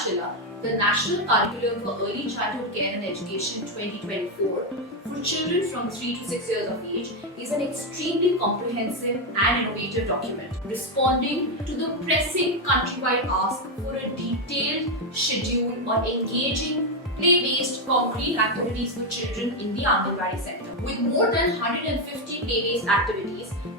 Adharshila, the National Curriculum for Early Childhood Care and Education 2024 for children from 3 to 6 years of age is an extremely comprehensive and innovative document responding to the pressing countrywide ask for a detailed schedule on engaging play-based concrete activities for children in the Anganwadi Center. With more than 150 play-based activities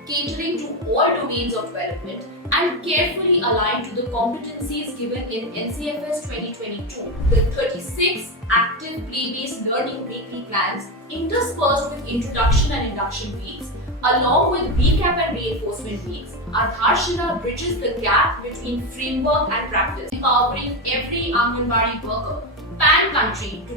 catering to all domains of development and carefully aligned to the competencies given in NCFS 2022, the 36 active play-based learning weekly plans interspersed with introduction and induction weeks, along with recap and reinforcement weeks, Adharshila bridges the gap between framework and practice, empowering every Anganwadi worker pan-country to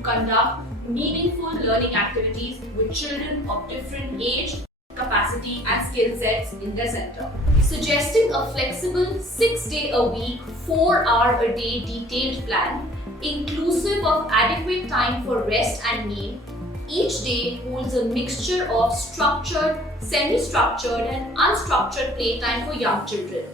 conduct meaningful learning activities with children of different age, capacity and skill sets in the center. Suggesting a flexible 6-day-a-week, 4-hour-a-day detailed plan, inclusive of adequate time for rest and meal, each day holds a mixture of structured, semi-structured and unstructured playtime for young children,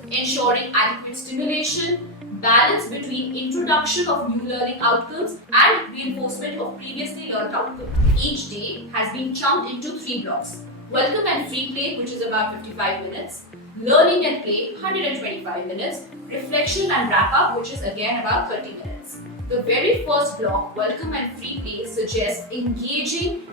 ensuring adequate stimulation, balance between introduction of new learning outcomes and reinforcement of previously learned outcomes. Each day has been chunked into 3 blocks. Welcome and free play, which is about 55 minutes. Learning and play, 125 minutes. Reflection and wrap up, which is again about 30 minutes. The very first block, welcome and free play, suggests engaging,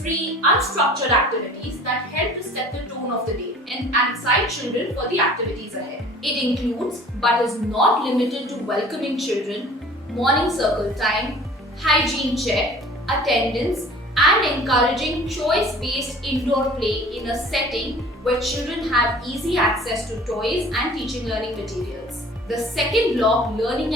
free, unstructured activities that help to set the tone of the day and excite children for the activities ahead. It includes, but is not limited to, welcoming children, morning circle time, hygiene check, attendance, and encouraging choice-based indoor play in a setting where children have easy access to toys and teaching learning materials. The second block, learning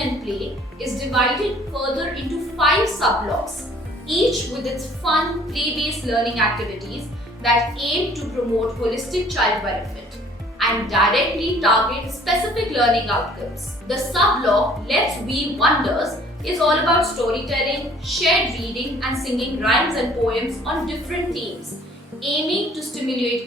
and play, is divided further into 5 sub-blocks, each with its fun, play-based learning activities that aim to promote holistic child development and directly target specific learning outcomes. The sub-block, Let's Weave Wonders, is all about storytelling, shared reading and singing rhymes and poems on different themes, aiming to stimulate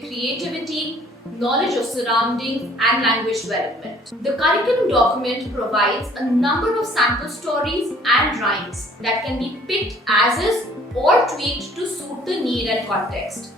creativity, knowledge of surroundings and language development. The curriculum document provides a number of sample stories and rhymes that can be picked as is or tweaked to suit the need and context.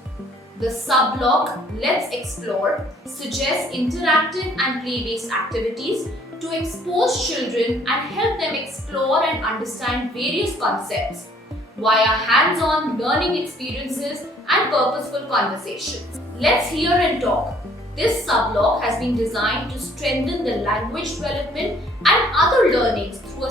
The sub-block, Let's Explore, suggests interactive and play-based activities to expose children and help them explore and understand various concepts via hands-on learning experiences and purposeful conversations. Let's Hear and Talk. This sub-block has been designed to strengthen the language development and other learnings through a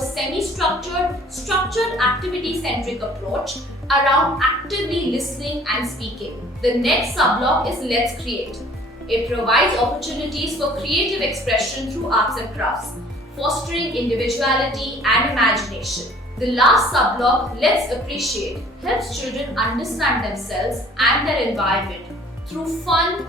semi-structured, structured activity-centric approach around actively listening and speaking. The next sub-block is Let's Create. It provides opportunities for creative expression through arts and crafts, fostering individuality and imagination. The last sub-block, Let's Appreciate, helps children understand themselves and their environment through fun,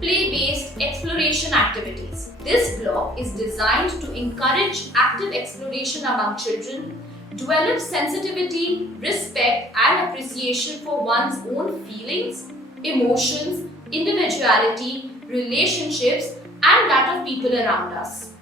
play-based exploration activities. This block is designed to encourage active exploration among children, develop sensitivity, respect, and appreciation for one's own feelings, emotions, individuality, relationships, and that of people around us.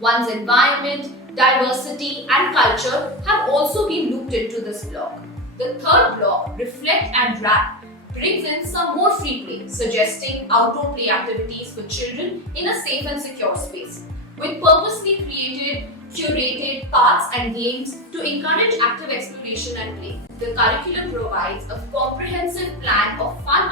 One's environment, diversity, and culture have also been looped into this block. The third block, Reflect and Wrap, brings in some more free play, suggesting outdoor play activities for children in a safe and secure space, with purposely created, curated paths and games to encourage active exploration and play. The curriculum provides a comprehensive plan of fun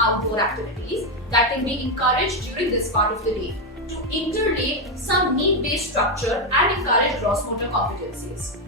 outdoor activities that can be encouraged during this part of the day to interlay some need-based structure and encourage gross motor competencies.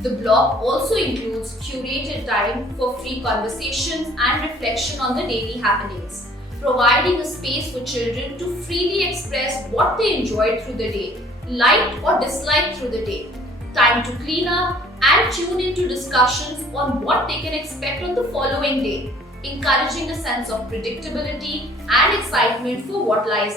The block also includes curated time for free conversations and reflection on the daily happenings, providing a space for children to freely express what they enjoyed through the day, liked or disliked through the day, time to clean up and tune into discussions on what they can expect on the following day, encouraging a sense of predictability and excitement for what lies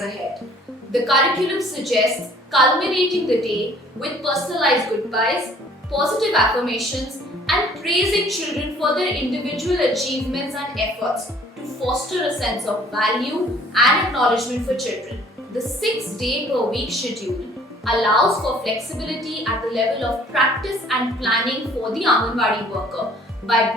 ahead. The curriculum suggests culminating the day with personalized goodbyes, positive affirmations, and praising children for their individual achievements and efforts to foster a sense of value and acknowledgement for children. The 6-day per week schedule allows for flexibility at the level of practice and planning for the Anganwadi worker by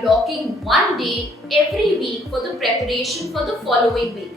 blocking one day every week for the preparation for the following week,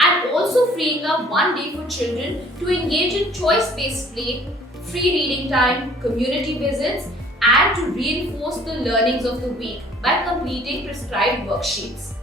and also freeing up one day for children to engage in choice-based play, free reading time, community visits, and to reinforce the learnings of the week by completing prescribed worksheets.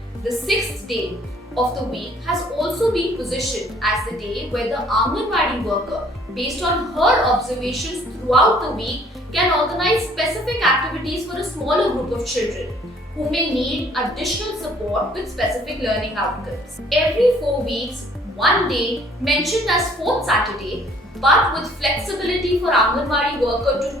The sixth day of the week has also been positioned as the day where the Anganwadi worker, based on her observations throughout the week, can organize specific activities for a smaller group of children who may need additional support with specific learning outcomes. Every 4 weeks, one day mentioned as fourth Saturday, but with flexibility for Anganwadi worker to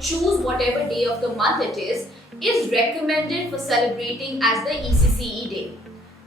choose whatever day of the month it is recommended for celebrating as the ECCE day,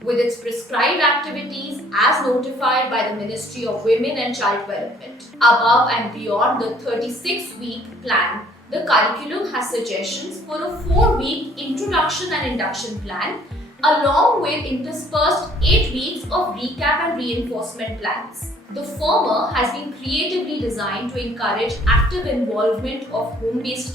with its prescribed activities as notified by the Ministry of Women and Child Development. Above and beyond the 36-week plan, the curriculum has suggestions for a 4-week introduction and induction plan, along with interspersed 8 weeks of recap and reinforcement plans. The former has been creatively designed to encourage active involvement of home-based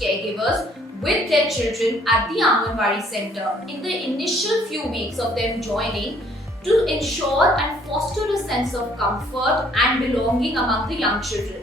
caregivers with their children at the Anganwadi Center in the initial few weeks of them joining, to ensure and foster a sense of comfort and belonging among the young children,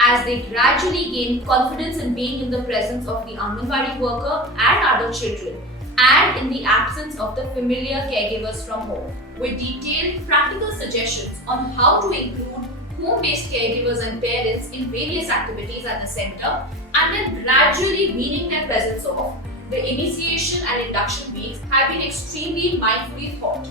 as they gradually gain confidence in being in the presence of the Anganwadi worker and other children, and in the absence of the familiar caregivers from home, with detailed practical suggestions on how to include home-based caregivers and parents in various activities at the center, and then gradually weaning their presence off. The initiation and induction weeks have been extremely mindfully thought,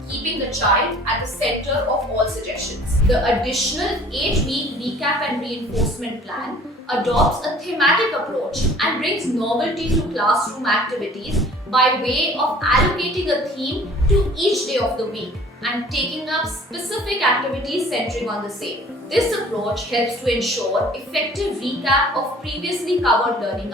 keeping the child at the center of all suggestions. The additional 8-week recap and reinforcement plan adopts a thematic approach and brings novelty to classroom activities by way of allocating a theme to each day of the week and taking up specific activities centering on the same. This approach helps to ensure effective recap of previously covered learning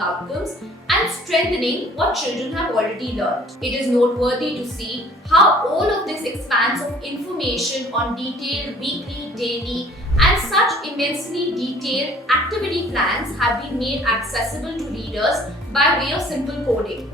outcomes and strengthening what children have already learned. It is noteworthy to see how all of this expanse of information on detailed weekly, daily, and such immensely detailed activity plans have been made accessible to readers by way of simple coding.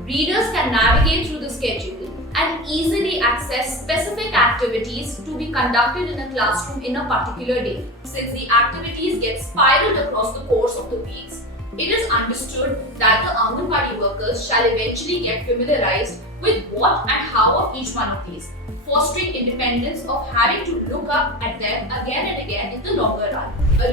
Readers can navigate through the schedule and easily access specific activities to be conducted in a classroom in a particular day. Since the activities get spiraled across the course of the weeks, it is understood that the Anganwadi workers shall eventually get familiarized with what and how of each one of these, fostering independence of having to look up at them again and again in the longer run. A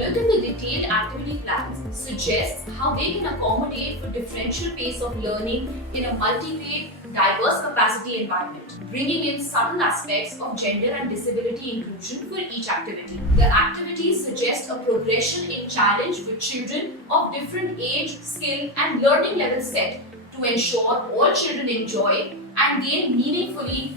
look at the detailed activity plans suggests how they can accommodate for differential pace of learning in a multi-grade, diverse capacity environment, bringing in subtle aspects of gender and disability inclusion for each activity. The activities suggest a progression in challenge for children of different age, skill, and learning level set to ensure all children enjoy and gain meaningfully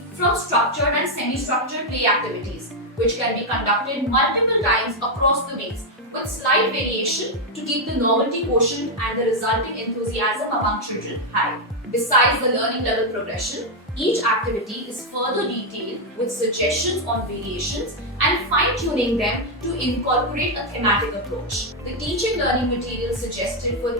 from structured and semi-structured play activities, which can be conducted multiple times across the weeks with slight variation to keep the novelty quotient and the resulting enthusiasm among children high. Besides the learning level progression, each activity is further detailed with suggestions on variations and fine-tuning them to incorporate a thematic approach. The teaching learning material suggested for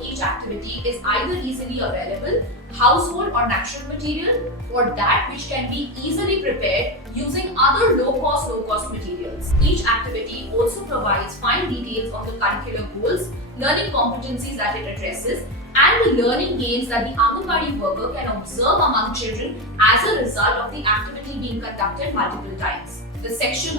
each activity is either easily available, household or natural material, or that which can be easily prepared using other low-cost materials. Each activity also provides fine details on the curricular goals, learning competencies that it addresses, and the learning gains that the Anganwadi worker can observe among children as a result of the activity being conducted multiple times. The section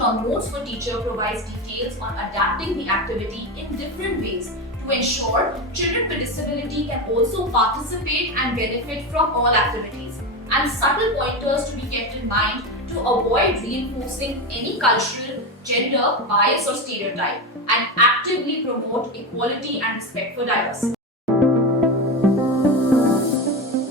on notes for teacher provides details on adapting the activity in different ways to ensure children with disability can also participate and benefit from all activities, and subtle pointers to be kept in mind to avoid reinforcing any cultural, gender, bias or stereotype, and actively promote equality and respect for diversity.